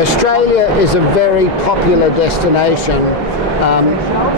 Australia is a very popular destination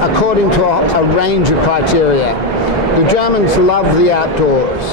according to a range of criteria. The Germans love the outdoors.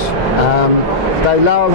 They love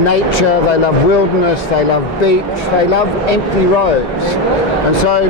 nature, they love wilderness, they love beach, they love empty roads. And so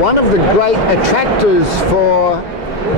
one of the great attractors for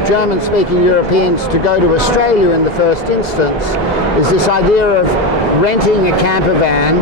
German-speaking Europeans to go to Australia in the first instance is this idea of renting a camper van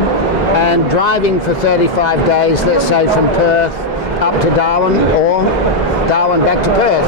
and driving for 35 days, let's say from Perth up to Darwin or Darwin back to Perth,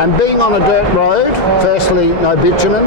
and being on a dirt road, firstly no bitumen,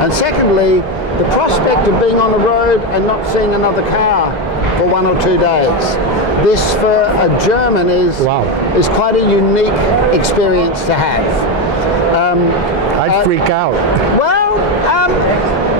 and secondly the prospect of being on a road and not seeing another car for 1 or 2 days. This for a German is quite a unique experience to have. I'd freak out. Well,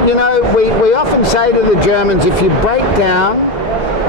you know, we often say to the Germans, if you break down,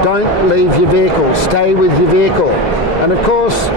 don't leave your vehicle, stay with your vehicle. And of course,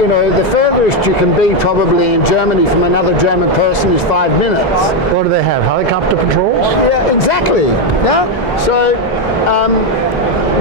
you know, the furthest you can be probably in Germany from another German person is 5 minutes. What do they have, helicopter patrols? Yeah, exactly. Yeah. So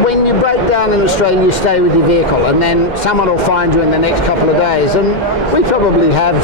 when you break down in Australia, you stay with your vehicle, and then someone will find you in the next couple of days. And we probably have,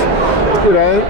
you know,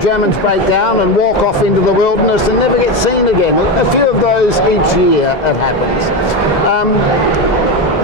Germans break down and walk off into the wilderness and never get seen again. A few of those each year it happens.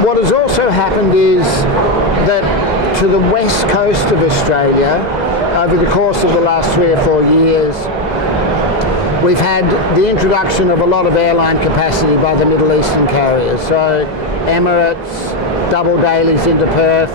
What has also happened is that to the west coast of Australia, over the course of the last 3 or 4 years, we've had the introduction of a lot of airline capacity by the Middle Eastern carriers. So Emirates, double dailies into Perth,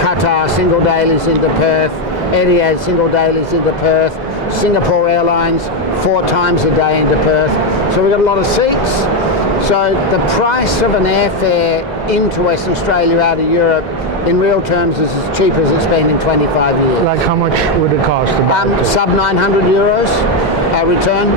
Qatar, single dailies into Perth, Etihad, single dailies into Perth, Singapore Airlines, 4 times a day into Perth. So we've got a lot of seats. So the price of an airfare into Western Australia out of Europe in real terms is as cheap as it's been in 25 years. Like how much would it cost? Sub 900 euros return,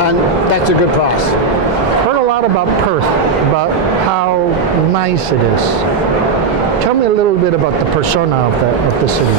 and that's a good price. Heard a lot about Perth, about how nice it is. Tell me a little bit about the persona of the city.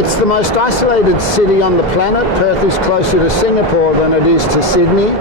It's the most isolated city on the planet. Perth is closer to Singapore than it is to Sydney.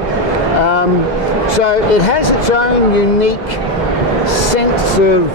So it has its own unique sense of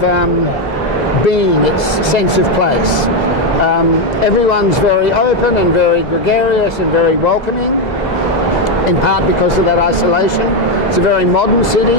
being, its sense of place. Everyone's very open and very gregarious and very welcoming, in part because of that isolation. It's a very modern city.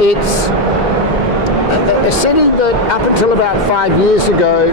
It's a city that up until about 5 years ago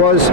was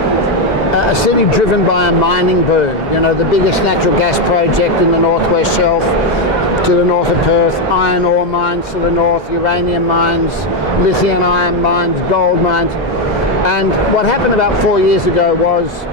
a city driven by a mining boom. You know, the biggest natural gas project in the Northwest Shelf to the north of Perth, iron ore mines to the north, uranium mines, lithium-ion mines, gold mines. And what happened about 4 years ago was,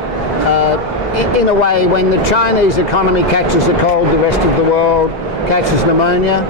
in a way, when the Chinese economy catches a cold, the rest of the world catches pneumonia.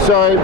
So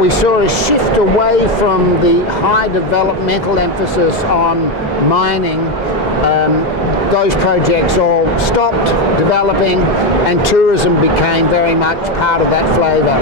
we saw a shift away from the high developmental emphasis on mining. Those projects all stopped developing, and tourism became very much part of that flavour.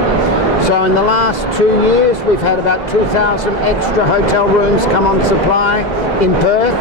So in the last 2 years, we've had about 2,000 extra hotel rooms come on supply in Perth.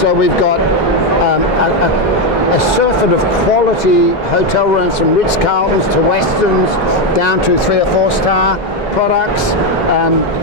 So we've got a surfeit of quality hotel rooms, from Ritz-Carltons to Westons, down to 3 or 4 star products.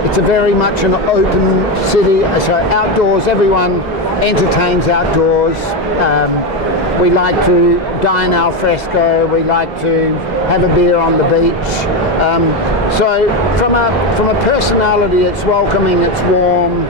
It's a very much an open city, so outdoors, everyone entertains outdoors. We like to dine al fresco, we like to have a beer on the beach. So from a personality, it's welcoming, it's warm,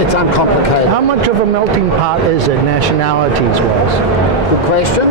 it's uncomplicated. How much of a melting pot is it, nationalities-wise? Good question.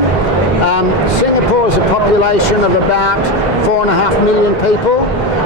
Singapore is a population of about 4.5 million people,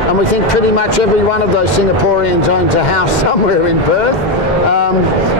and we think pretty much every one of those Singaporeans owns a house somewhere in Perth.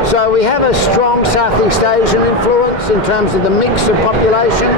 So we have a strong Southeast Asian influence in terms of the mix of population.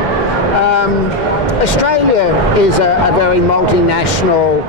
Australia is a very multinational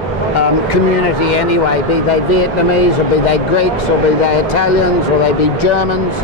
community anyway, be they Vietnamese, or be they Greeks, or be they Italians, or they be Germans.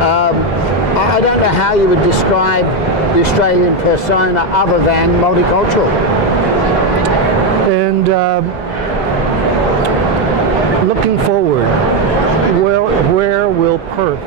I don't know how you would describe the Australian persona other than multicultural. And looking forward, where will Perth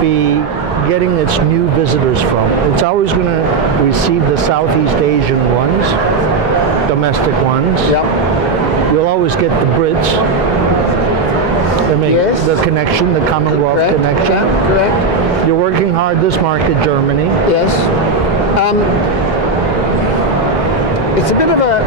be getting its new visitors from? It's always going to receive the Southeast Asian ones, domestic ones. Yep. you'll always get the Brits. I mean, Yes. the connection, the Commonwealth Correct. connection. Yeah, correct. You're working hard this market, Germany. Yes. It's a bit of a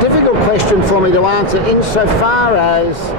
difficult question for me to answer insofar as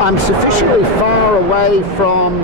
I'm sufficiently far away from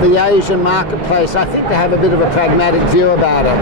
the Asian marketplace, I think, to have a bit of a pragmatic view about it.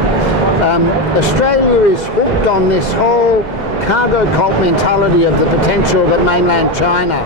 Australia is hooked on this whole cargo cult mentality of the potential that mainland China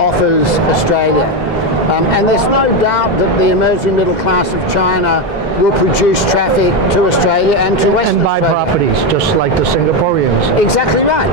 offers Australia. And there's no doubt that the emerging middle class of China will produce traffic to Australia and to Western And buy Australia. properties, just like the Singaporeans. Exactly right.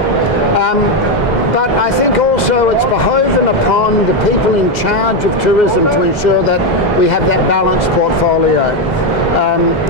But I think also it's beholden upon the people in charge of tourism to ensure that we have that balanced portfolio.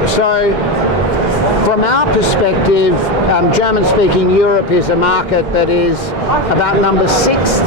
So from our perspective, German-speaking Europe is a market that is about number 6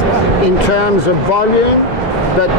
in terms of volume, but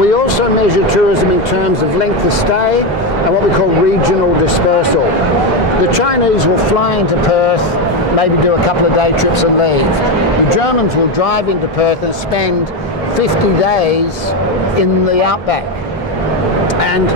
we also measure tourism in terms of length of stay and what we call regional dispersal. The Chinese will fly into Perth, maybe do a couple of day trips and leave. The Germans will drive into Perth and spend 50 days in the outback. And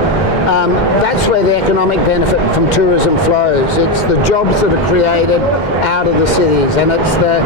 that's where the economic benefit from tourism flows. It's the jobs that are created out of the cities, and it's the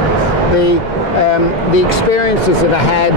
experiences that are had,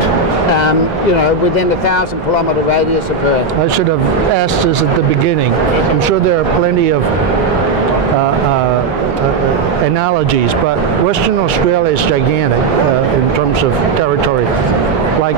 within a 1,000-kilometre radius of Perth. I should have asked this at the beginning. I'm sure there are plenty of analogies, but Western Australia is gigantic in terms of territory. Like,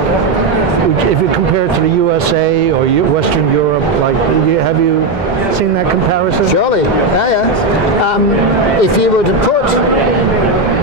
if you compare it to the USA or Western Europe, like, have you seen that comparison? Surely, yeah. If you were to put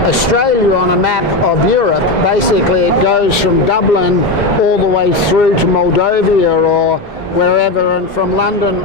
Australia on a map of Europe, basically it goes from Dublin all the way through to Moldova or wherever, and from London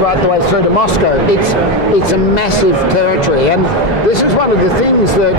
right the way through to Moscow. It's a massive territory, and this is one of the things that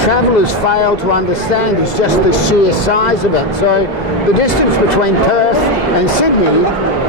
travellers fail to understand, is just the sheer size of it. So the distance between Perth and Sydney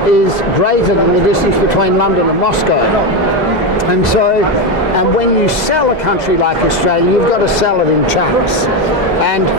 is greater than the distance between London and Moscow. And so, when you sell a country like Australia, you've got to sell it in chunks. And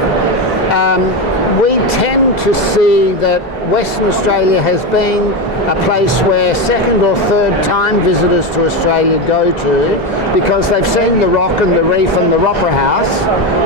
we tend to see that Western Australia has been a place where second or third time visitors to Australia go to because they've seen the Rock and the Reef and the Opera House,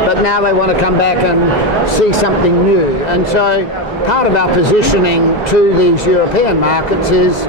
but now they want to come back and see something new. And so part of our positioning to these European markets is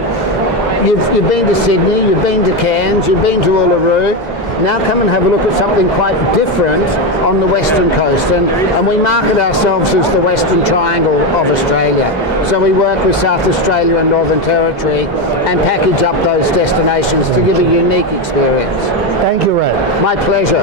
you've been to Sydney, you've been to Cairns, you've been to Uluru. Now come and have a look at something quite different on the western coast, and we market ourselves as the Western Triangle of Australia. So we work with South Australia and Northern Territory and package up those destinations to give a unique experience. Thank you, Rhett. My pleasure.